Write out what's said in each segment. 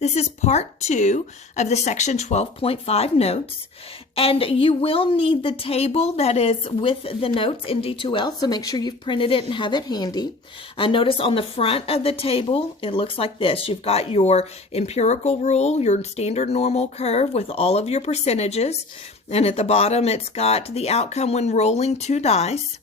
This is part 2 of the section 12.5 notes, and you will need the table that is with the notes in D2L, so make sure you've printed it and have it handy. Notice on the front of the table, it looks like this. You've got your empirical rule, your standard normal curve with all of your percentages, and at the bottom it's got the outcome when rolling 2 dice.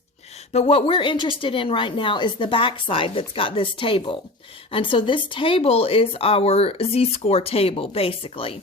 But what we're interested in right now is the backside that's got this table. And so this table is our z-score table, basically.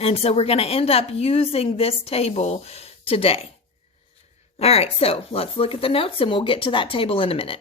And so we're going to end up using this table today. All right, so let's look at the notes and we'll get to that table in a minute.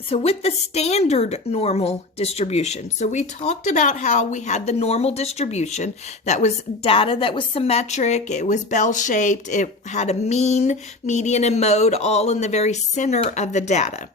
So with the standard normal distribution, so we talked about how we had the normal distribution. That was data that was symmetric, it was bell-shaped, it had a mean, median, and mode all in the very center of the data.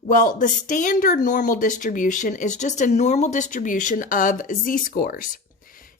Well, the standard normal distribution is just a normal distribution of z-scores.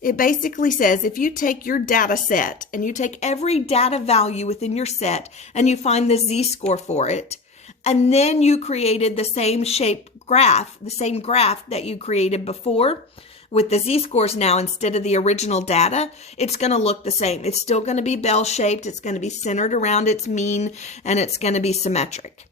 It basically says if you take your data set and you take every data value within your set and you find the z-score for it, and then you created the same shape graph, the same graph that you created before with the z-scores now instead of the original data, it's going to look the same. It's still going to be bell-shaped. It's going to be centered around its mean, and it's going to be symmetric.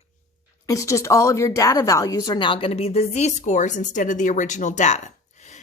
It's just all of your data values are now going to be the z-scores instead of the original data.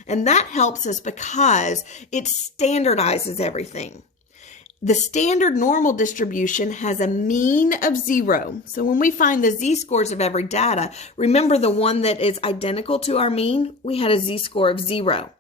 And that helps us because it standardizes everything. The standard normal distribution has a mean of 0. So when we find the z-scores of every data, remember the one that is identical to our mean, we had a z-score of 0.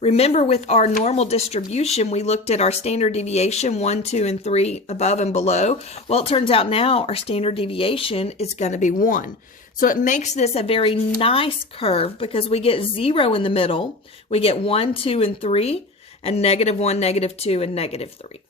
Remember with our normal distribution, we looked at our standard deviation 1, 2, and 3 above and below. Well, it turns out now our standard deviation is going to be 1. So it makes this a very nice curve because we get 0 in the middle. We get 1, 2, and 3, and -1, -2, and -3.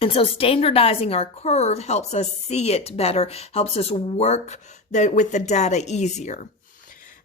And so standardizing our curve helps us see it better, helps us work with the data easier.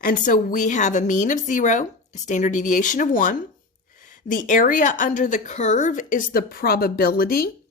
And so we have a mean of 0, a standard deviation of 1. The area under the curve is the probability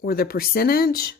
or the percentage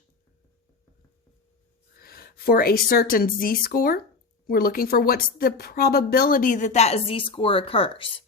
for a certain z-score. We're looking for what's the probability that that z-score occurs.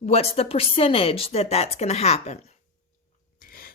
What's the percentage that that's going to happen?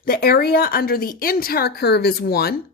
The area under the entire curve is 1.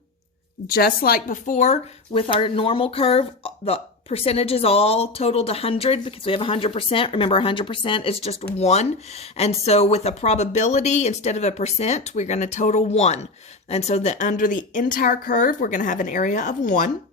Just like before with our normal curve, the percentages all totaled 100 because we have 100%. Remember, 100% is just 1. And so with a probability instead of a percent, we're going to total 1. And so under the entire curve, we're going to have an area of 1.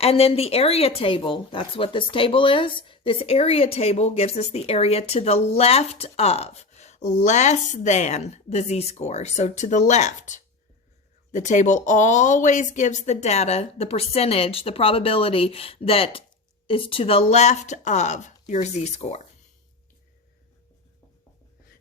And then the area table, that's what this table is. This area table gives us the area to the left of, less than the z-score. So to the left, the table always gives the data, the percentage, the probability that is to the left of your z-score.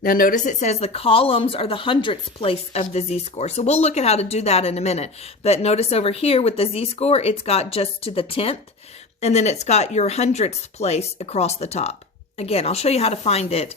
Now notice it says the columns are the hundredths place of the z-score. So we'll look at how to do that in a minute. But notice over here with the z-score, it's got just to the 10th, and then it's got your hundredths place across the top. Again, I'll show you how to find it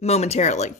momentarily.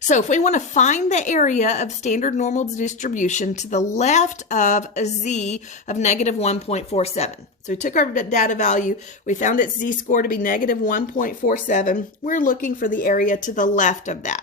So if we want to find the area of standard normal distribution to the left of a z of -1.47. So we took our data value, we found its z-score to be -1.47. We're looking for the area to the left of that.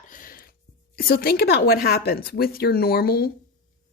So think about what happens with your normal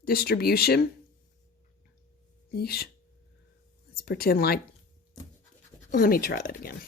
distribution. Let's pretend like, let me try that again.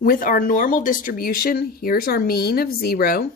With our normal distribution, here's our mean of 0.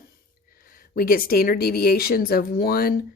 We get standard deviations of 1,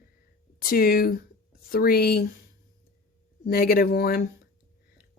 2, 3, -1,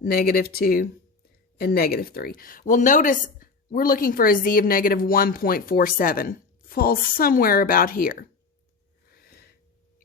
-2, and -3. Well, notice we're looking for a z of -1.47. Falls somewhere about here.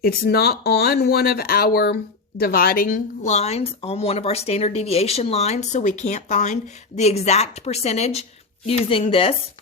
It's not on one of our dividing lines, on one of our standard deviation lines, so we can't find the exact percentage using this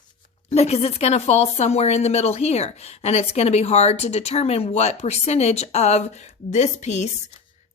because it's going to fall somewhere in the middle here, and it's going to be hard to determine what percentage of this piece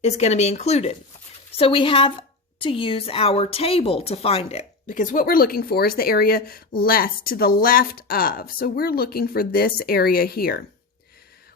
is going to be included. So we have to use our table to find it because what we're looking for is the area less to the left of. So we're looking for this area here.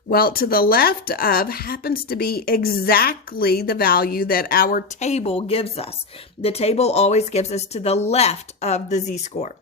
Well, to the left of happens to be exactly the value that our table gives us. The table always gives us to the left of the z-score.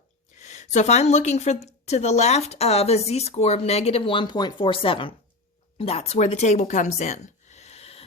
So if I'm looking for to the left of a z-score of negative 1.47, that's where the table comes in.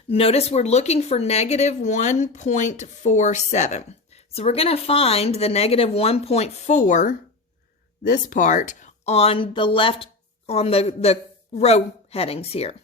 Notice we're looking for negative 1.47. So we're going to find the negative 1.4, this part, on the left, on the row headings here.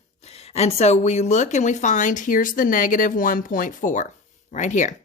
And so we look and we find here's the negative 1.4 right here.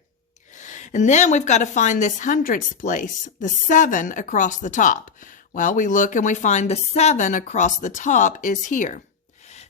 And then we've got to find this hundredths place, the 7 across the top. Well, we look and we find the 7 across the top is here.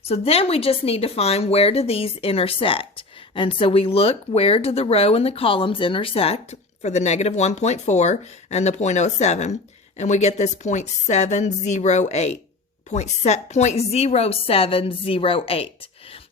So then we just need to find where do these intersect. And so we look where do the row and the columns intersect for the negative 1.4 and the 0.07. And we get this 0.708. 0.0708.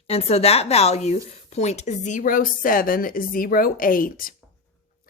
And so that value, 0.0708,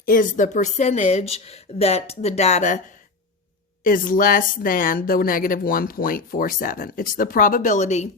is the percentage that the data is less than the negative 1.47. It's the probability.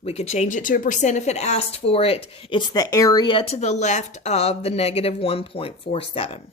We could change it to a percent if it asked for it. It's the area to the left of the negative 1.47.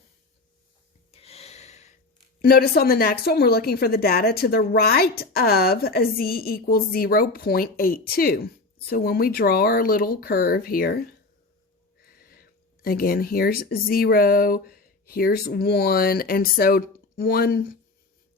Notice on the next one, we're looking for the data to the right of a z equals 0.82. So when we draw our little curve here, again, here's 0, here's 1, and so 1,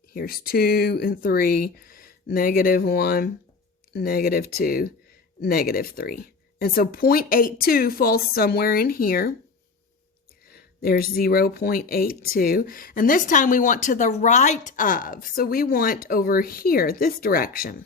here's 2 and 3, negative 1, negative 2, negative 3. And so 0.82 falls somewhere in here. There's 0.82. And this time we want to the right of. So we want over here, this direction.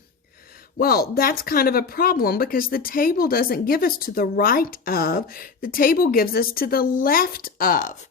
Well, that's kind of a problem because the table doesn't give us to the right of. The table gives us to the left of.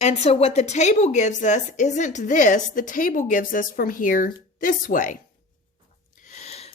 And so what the table gives us isn't this. The table gives us from here this way.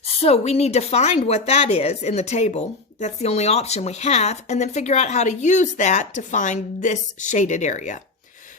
So we need to find what that is in the table. That's the only option we have, and then figure out how to use that to find this shaded area.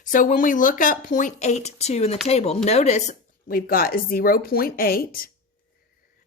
So when we look up 0.82 in the table, notice we've got 0.8,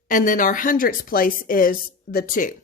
and then our hundredths place is the 2.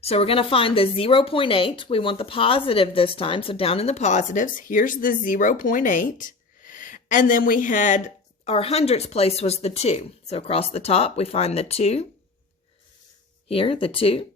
So we're going to find the 0.8. We want the positive this time, so down in the positives, here's the 0.8, and then we had our hundredths place was the 2. So across the top, we find the 2. Here, the 2.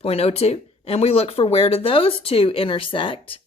0.02, and we look for where do those two intersect.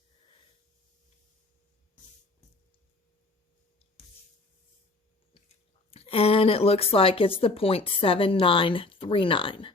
And it looks like it's the 0.7939.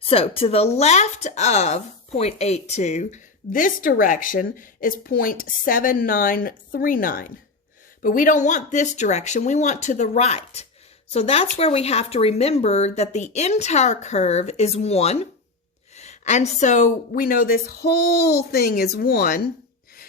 So to the left of 0.82, this direction is 0.7939. But we don't want this direction, we want to the right. So that's where we have to remember that the entire curve is 1. And so we know this whole thing is 1.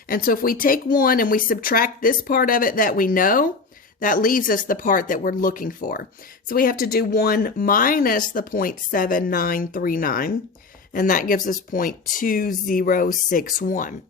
And so if we take 1 and we subtract this part of it that we know, that leaves us the part that we're looking for. So we have to do 1 minus the 0.7939, and that gives us 0.2061.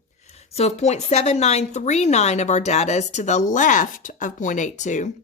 So if 0.7939 of our data is to the left of 0.82,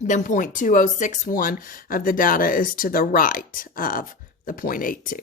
then 0.2061 of the data is to the right of the 0.82.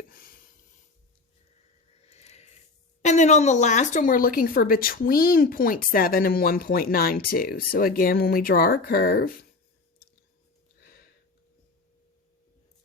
And then on the last one, we're looking for between 0.7 and 1.92. So again, when we draw our curve,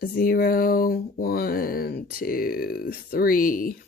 0, 1, 2, 3,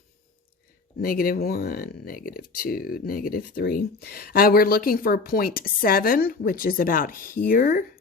negative 1, negative 2, negative 3. We're looking for 0.7, which is about here.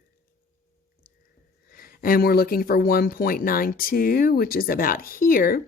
And we're looking for 1.92, which is about here.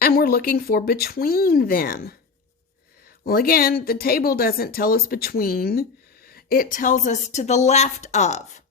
And we're looking for between them. Well, again, the table doesn't tell us between. It tells us to the left of.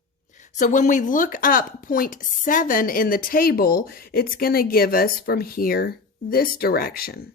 So when we look up 0.7 in the table, it's going to give us from here this direction.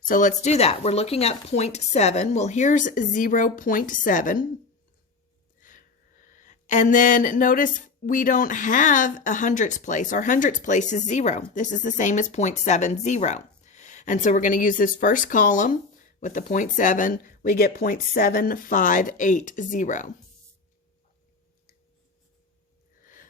So let's do that. We're looking at 0.7. Well, here's 0.7. And then notice we don't have a hundredths place. Our hundredths place is 0. This is the same as 0.70. And so we're going to use this first column with the 0.7. We get 0.7580.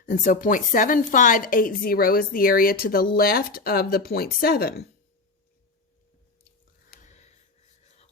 And so 0.7580 is the area to the left of the 0.7.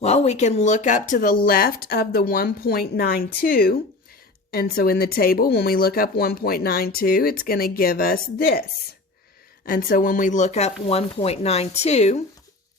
Well, we can look up to the left of the 1.92. And so in the table, when we look up 1.92, it's going to give us this. And so when we look up 1.92,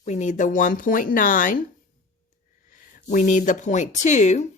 we need the 1.9, we need the 0.2,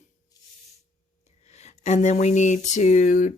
and then we need to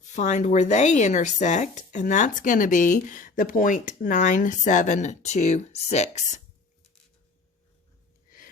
find where they intersect, and that's going to be the 0.9726.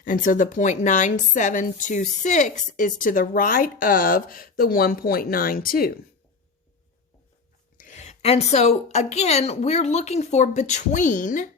And so the 0.9726 is to the right of the 1.92. And so, again, we're looking for between.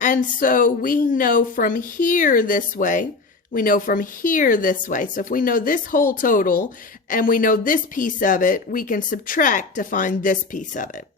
And so we know from here this way, we know from here this way. So if we know this whole total and we know this piece of it, we can subtract to find this piece of it.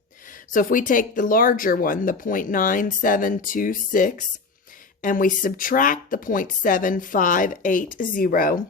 So if we take the larger one, the 0.9726, and we subtract the 0.7580,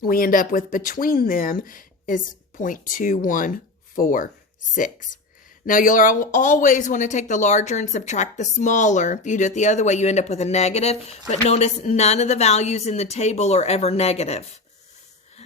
we end up with between them is 0.2146. Now, you'll always want to take the larger and subtract the smaller. If you do it the other way, you end up with a negative. But notice none of the values in the table are ever negative,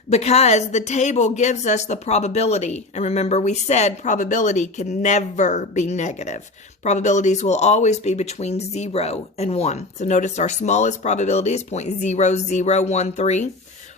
because the table gives us the probability. And remember, we said probability can never be negative. Probabilities will always be between 0 and 1. So notice our smallest probability is 0.0013.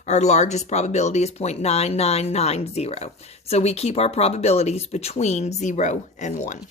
Our largest probability is 0.9990. So we keep our probabilities between 0 and 1.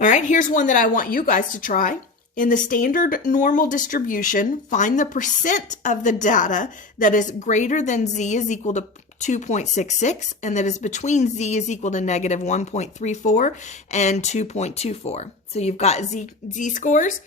All right, here's one that I want you guys to try. In the standard normal distribution, find the percent of the data that is greater than z is equal to 2.66 and that is between z is equal to negative 1.34 and 2.24. So you've got z-scores.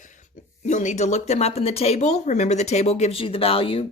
You'll need to look them up in the table. Remember, the table gives you the value,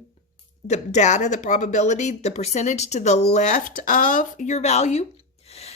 the data, the probability, the percentage to the left of your value.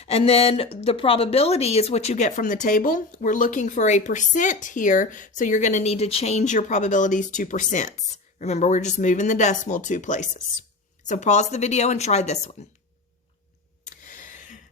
And then the probability is what you get from the table. We're looking for a percent here, so you're going to need to change your probabilities to percents. Remember, we're just moving the decimal 2 places. So pause the video and try this one.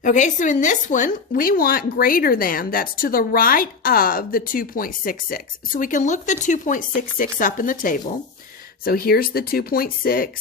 Okay, so in this one, we want greater than, that's to the right of the 2.66. So we can look the 2.66 up in the table. So here's the 2.6.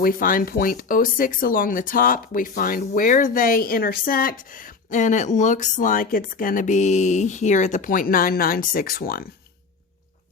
We find 0.06 along the top. We find where they intersect, and it looks like it's going to be here at the 0.9961.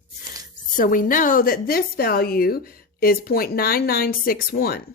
So we know that this value is 0.9961.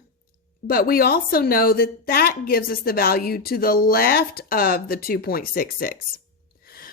But we also know that that gives us the value to the left of the 2.66.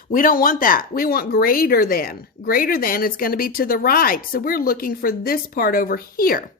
We don't want that. We want greater than. Greater than is going to be to the right. So we're looking for this part over here.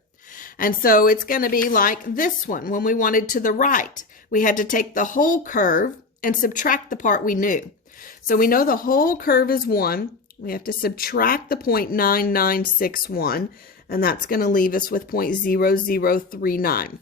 And so it's going to be like this one. When we wanted to the right, we had to take the whole curve and subtract the part we knew. So we know the whole curve is 1. We have to subtract the 0.9961. And that's going to leave us with 0.0039.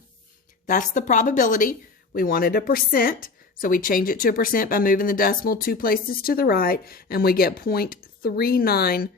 That's the probability. We wanted a percent, so we change it to a percent by moving the decimal 2 places to the right, and we get 0.39%.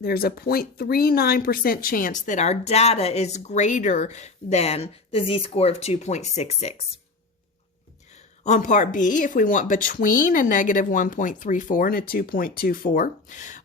There's a 0.39% chance that our data is greater than the z-score of 2.66. On part B, if we want between a negative 1.34 and a 2.24,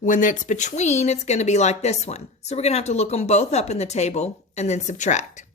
when it's between, it's going to be like this one. So we're going to have to look them both up in the table and then subtract.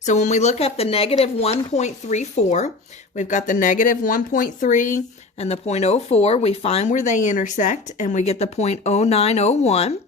So when we look up the negative 1.34, we've got the negative 1.3 and the 0.04. We find where they intersect, and we get the 0.0901.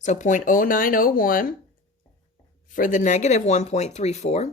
So 0.0901 for the negative 1.34.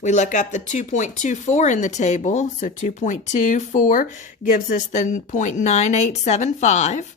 We look up the 2.24 in the table. So 2.24 gives us the 0.9875.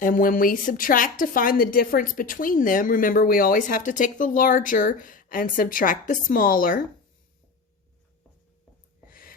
And when we subtract to find the difference between them, remember, we always have to take the larger and subtract the smaller.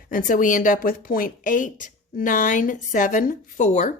And so we end up with 0.8974.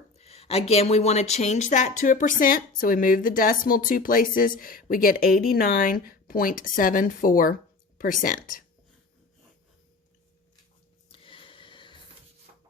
Again, we want to change that to a percent. So we move the decimal 2 places. We get 89.74%.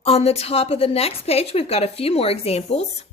On the top of the next page, we've got a few more examples.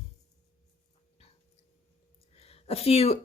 A few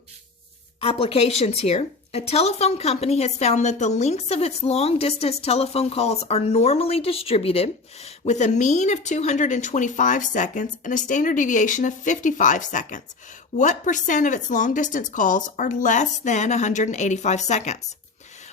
applications here. A telephone company has found that the lengths of its long-distance telephone calls are normally distributed with a mean of 225 seconds and a standard deviation of 55 seconds. What percent of its long-distance calls are less than 185 seconds?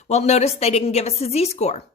Well, notice they didn't give us a z-score.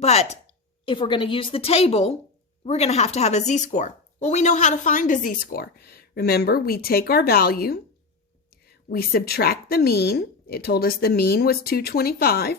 But if we're going to use the table, we're going to have a z-score. Well, we know how to find a z-score. Remember, we take our value, we subtract the mean. It told us the mean was 225,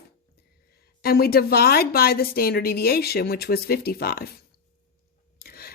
and we divide by the standard deviation, which was 55.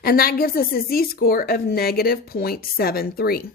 And that gives us a z-score of negative 0.73.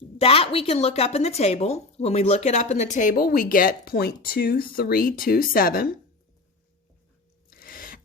That we can look up in the table. When we look it up in the table, we get 0.2327.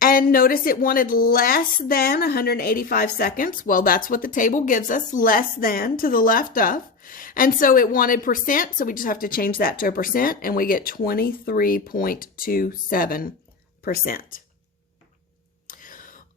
And notice it wanted less than 185 seconds. Well, that's what the table gives us, less than to the left of. And so it wanted percent, so we just have to change that to a percent, and we get 23.27%.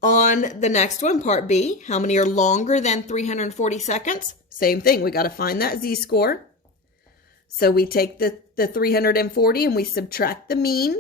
On the next one, part B, how many are longer than 340 seconds? Same thing, we got to find that z-score. So we take the 340 and we subtract the mean.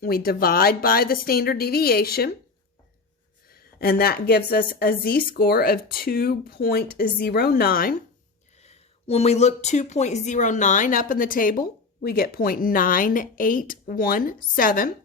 We divide by the standard deviation, and that gives us a z-score of 2.09. When we look 2.09 up in the table, we get 0.9817.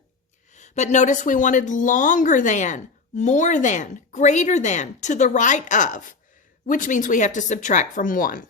But notice we wanted longer than, more than, greater than, to the right of, which means we have to subtract from 1.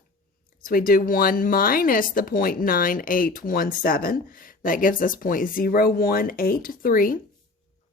So we do 1 minus the 0.9817. That gives us 0.0183.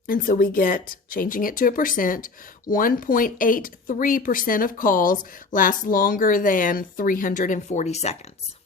And so we get, changing it to a percent, 1.83% of calls last longer than 340 seconds.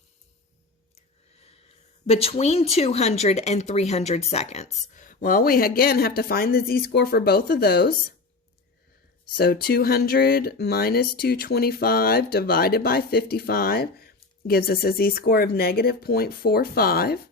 Between 200 and 300 seconds. Well, we again have to find the z-score for both of those. So 200 minus 225 divided by 55 gives us a z-score of negative 0.45.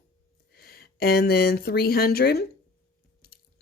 And then 300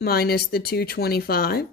minus the 225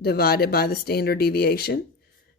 divided by the standard deviation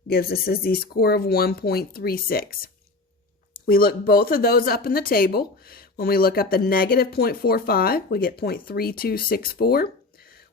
gives us a z-score of 1.36. We look both of those up in the table. When we look up the negative 0.45, we get 0.3264.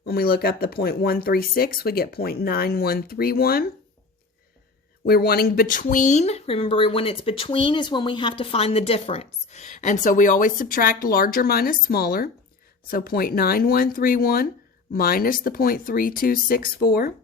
When we look up the 0.136, we get 0.9131. We're wanting between. Remember, when it's between is when we have to find the difference. And so we always subtract larger minus smaller. So 0.9131 minus the 0.3264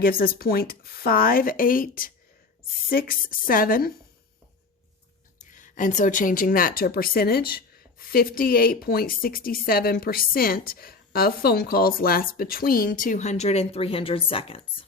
gives us 0.5867. And so changing that to a percentage, 58.67% of phone calls last between 200 and 300 seconds.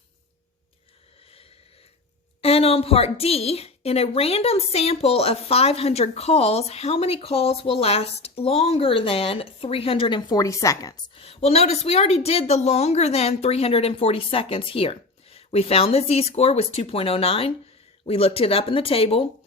And on part D, in a random sample of 500 calls, how many calls will last longer than 340 seconds? Well, notice we already did the longer than 340 seconds here. We found the z-score was 2.09. We looked it up in the table.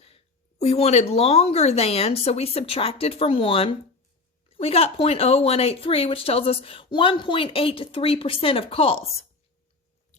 We wanted longer than, so we subtracted from 1. We got 0.0183, which tells us 1.83% of calls.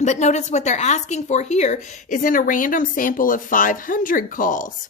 But notice what they're asking for here is in a random sample of 500 calls.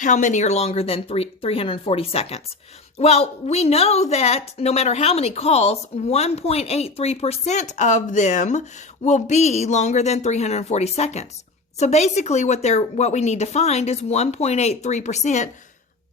How many are longer than 340 seconds? Well, we know that no matter how many calls, 1.83% of them will be longer than 340 seconds. So basically what we need to find is 1.83%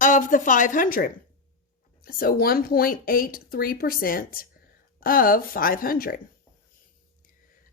of the 500. So 1.83% of 500.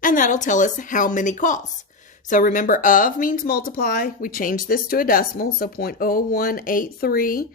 And that'll tell us how many calls. So remember, of means multiply. We change this to a decimal, so 0.0183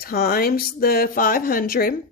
times the 500,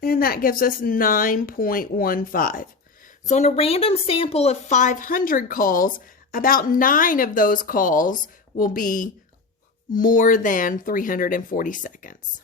and that gives us 9.15. So in a random sample of 500 calls, about 9 of those calls will be more than 340 seconds.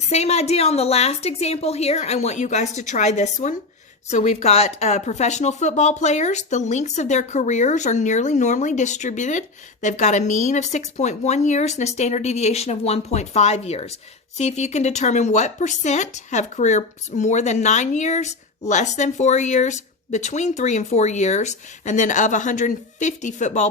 Same idea on the last example here. I want you guys to try this one. So we've got professional football players. The lengths of their careers are nearly normally distributed. They've got a mean of 6.1 years and a standard deviation of 1.5 years. See if you can determine what percent have careers more than 9 years, less than 4 years, between 3 and 4 years? And then of 150 football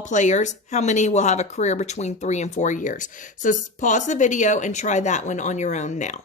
players, how many will have a career between 3 and 4 years? So pause the video and try that one on your own now.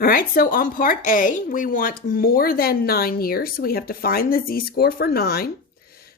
All right, so on part A, we want more than 9 years. So we have to find the z-score for 9.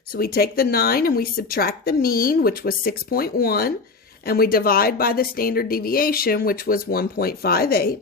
So we take the 9 and we subtract the mean, which was 6.1, and we divide by the standard deviation, which was 1.58.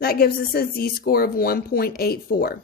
That gives us a z-score of 1.84.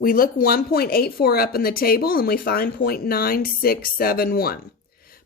We look 1.84 up in the table and we find 0.9671.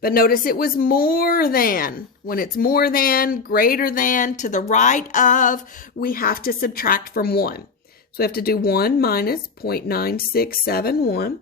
But notice it was more than. When it's more than, greater than, to the right of, we have to subtract from 1. So we have to do 1 minus 0.9671.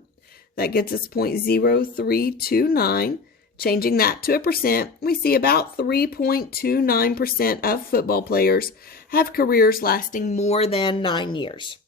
That gets us 0.0329. Changing that to a percent, we see about 3.29% of football players have careers lasting more than 9 years.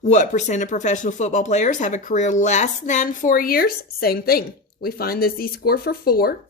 What percent of professional football players have a career less than 4 years? Same thing. We find the z-score for 4.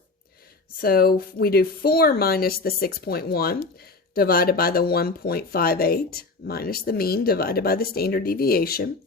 So we do 4 minus the 6.1 divided by the 1.58 minus the mean divided by the standard deviation.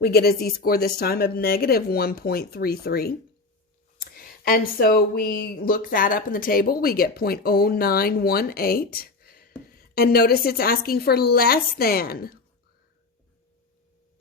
We get a z-score this time of negative 1.33. And so we look that up in the table. We get 0.0918. And notice it's asking for less than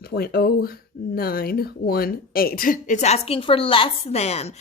0.0918. It's asking for less than,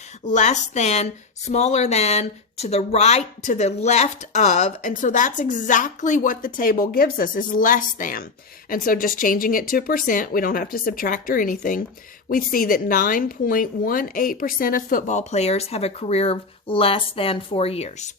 smaller than, to the right, to the left of. And so that's exactly what the table gives us, is less than. And so just changing it to a percent, we don't have to subtract or anything. We see that 9.18% of football players have a career of less than 4 years.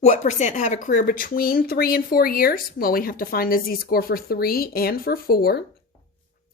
What percent have a career between 3 and 4 years? Well, we have to find the z-score for 3 and for 4.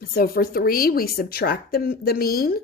So for 3, we subtract the mean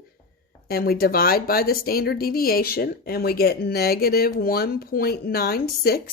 and we divide by the standard deviation and we get negative 1.96.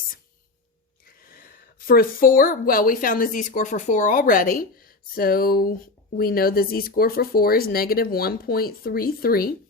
For 4, well, we found the z-score for 4 already. So we know the z-score for 4 is negative 1.33.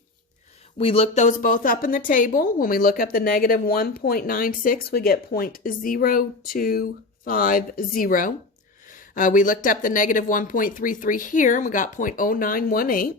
We look those both up in the table. When we look up the negative 1.96, we get 0.0250. We looked up the negative 1.33 here, and we got 0.0918.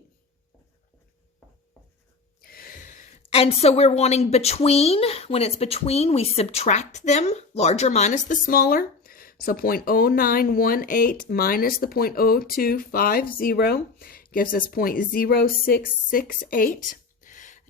And so we're wanting between. When it's between, we subtract them, larger minus the smaller. So 0.0918 minus the 0.0250 gives us 0.0668.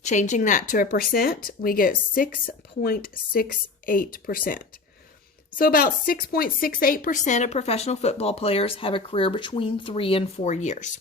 Changing that to a percent, we get 6.68%. So about 6.68% of professional football players have a career between 3 and 4 years.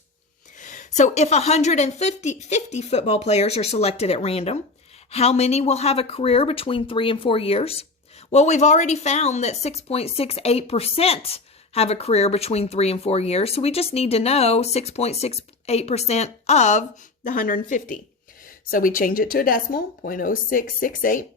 So if 150 football players are selected at random, how many will have a career between 3 and 4 years? Well, we've already found that 6.68% have a career between 3 and 4 years. So we just need to know 6.68% of the 150. So we change it to a decimal, 0.0668.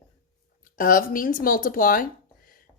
Of means multiply,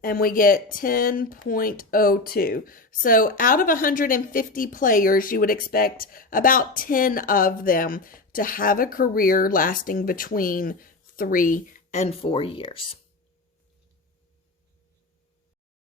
and we get 10.02. So out of 150 players, you would expect about 10 of them to have a career lasting between 3 and 4 years.